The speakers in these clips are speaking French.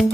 Écoutez,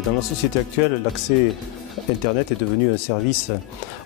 dans la société actuelle, l'accès Internet est devenu un service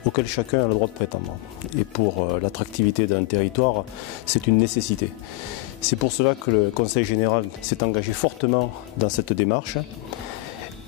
auquel chacun a le droit de prétendre. Et pour l'attractivité d'un territoire, c'est une nécessité. C'est pour cela que le Conseil général s'est engagé fortement dans cette démarche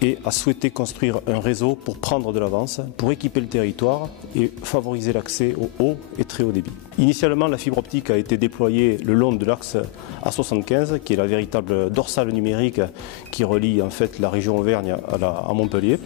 et a souhaité construire un réseau pour prendre de l'avance, pour équiper le territoire et favoriser l'accès au haut et très haut débit. Initialement, la fibre optique a été déployée le long de l'axe A75, qui est la véritable dorsale numérique qui relie en fait la région Auvergne à Montpellier.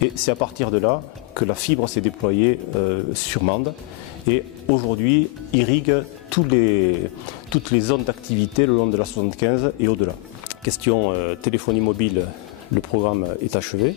Et c'est à partir de là que la fibre s'est déployée sur Mende et aujourd'hui irrigue toutes les zones d'activité le long de la 75 et au-delà. Question téléphonie mobile, le programme est achevé.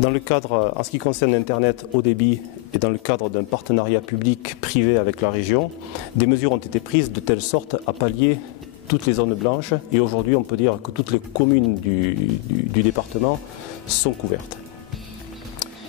Dans le cadre, en ce qui concerne Internet haut débit et dans le cadre d'un partenariat public-privé avec la région, des mesures ont été prises de telle sorte à pallier toutes les zones blanches et aujourd'hui on peut dire que toutes les communes du département sont couvertes.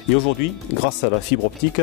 Et aujourd'hui, grâce à la fibre optique,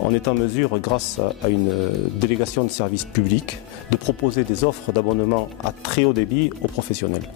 on est en mesure, grâce à une délégation de services publics, de proposer des offres d'abonnement à très haut débit aux professionnels.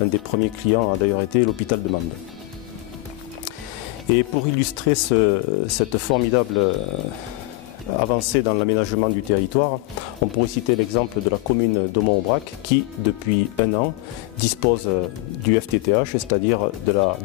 Un des premiers clients a d'ailleurs été l'hôpital de Mende. Et pour illustrer cette formidable avancée dans l'aménagement du territoire, on pourrait citer l'exemple de la commune d'Aumont-Aubrac qui, depuis un an, dispose du FTTH, c'est-à-dire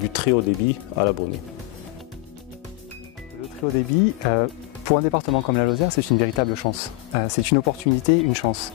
du très haut débit à l'abonné. Le très haut débit, pour un département comme la Lozère, c'est une véritable chance. C'est une opportunité, une chance.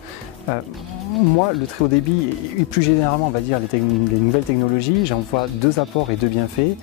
Moi, le très haut débit et plus généralement, on va dire les nouvelles technologies, j'en vois deux apports et deux bienfaits.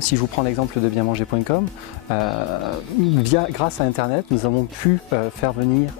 Si je vous prends l'exemple de bienmanger.com, grâce à Internet, nous avons pu faire venir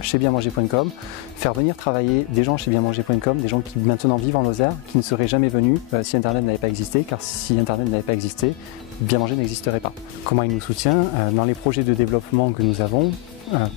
chez bienmanger.com, faire venir travailler des gens chez bienmanger.com, des gens qui maintenant vivent en Lozère, qui ne seraient jamais venus si Internet n'avait pas existé, car si Internet n'avait pas existé, Bien Manger n'existerait pas. Comment il nous soutient? Dans les projets de développement que nous avons,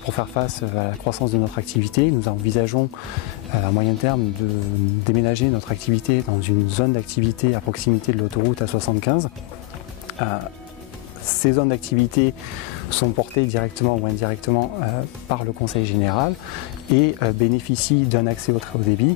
pour faire face à la croissance de notre activité, nous envisageons à moyen terme de déménager notre activité dans une zone d'activité à proximité de l'autoroute A75. Ces zones d'activité sont portées directement ou indirectement par le Conseil général et bénéficient d'un accès au très haut débit.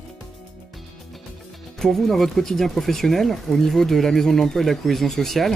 Pour vous, dans votre quotidien professionnel, au niveau de la Maison de l'Emploi et de la Cohésion sociale,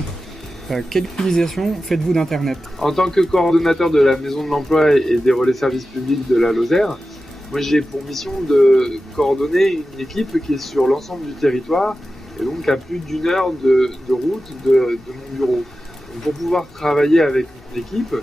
quelle utilisation faites-vous d'Internet? En tant que coordonnateur de la Maison de l'Emploi et des relais services publics de la Lozère, moi j'ai pour mission de coordonner une équipe qui est sur l'ensemble du territoire et donc à plus d'une heure de route de mon bureau. Donc pour pouvoir travailler avec mon équipe,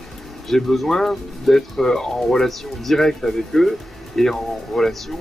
j'ai besoin d'être en relation directe avec eux et en relation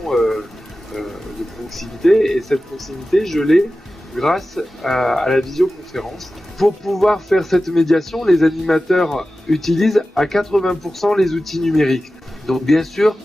de proximité. Et cette proximité, je l'ai grâce à la visioconférence. Pour pouvoir faire cette médiation, les animateurs utilisent à 80% les outils numériques. Donc bien sûr,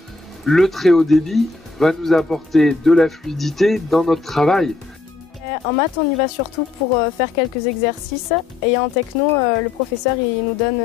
le très haut débit va nous apporter de la fluidité dans notre travail. En maths, on y va surtout pour faire quelques exercices et en techno, le professeur il nous donne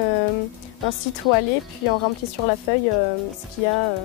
un site où aller, puis on remplit sur la feuille ce qu'il y a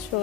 sur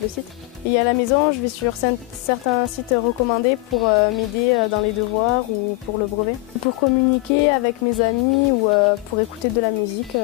le site. Et à la maison, je vais sur certains sites recommandés pour m'aider dans les devoirs ou pour le brevet. Pour communiquer avec mes amis ou pour écouter de la musique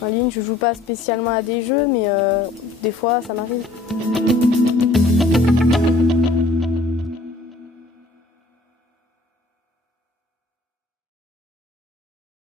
en ligne. Je ne joue pas spécialement à des jeux, mais des fois ça m'arrive.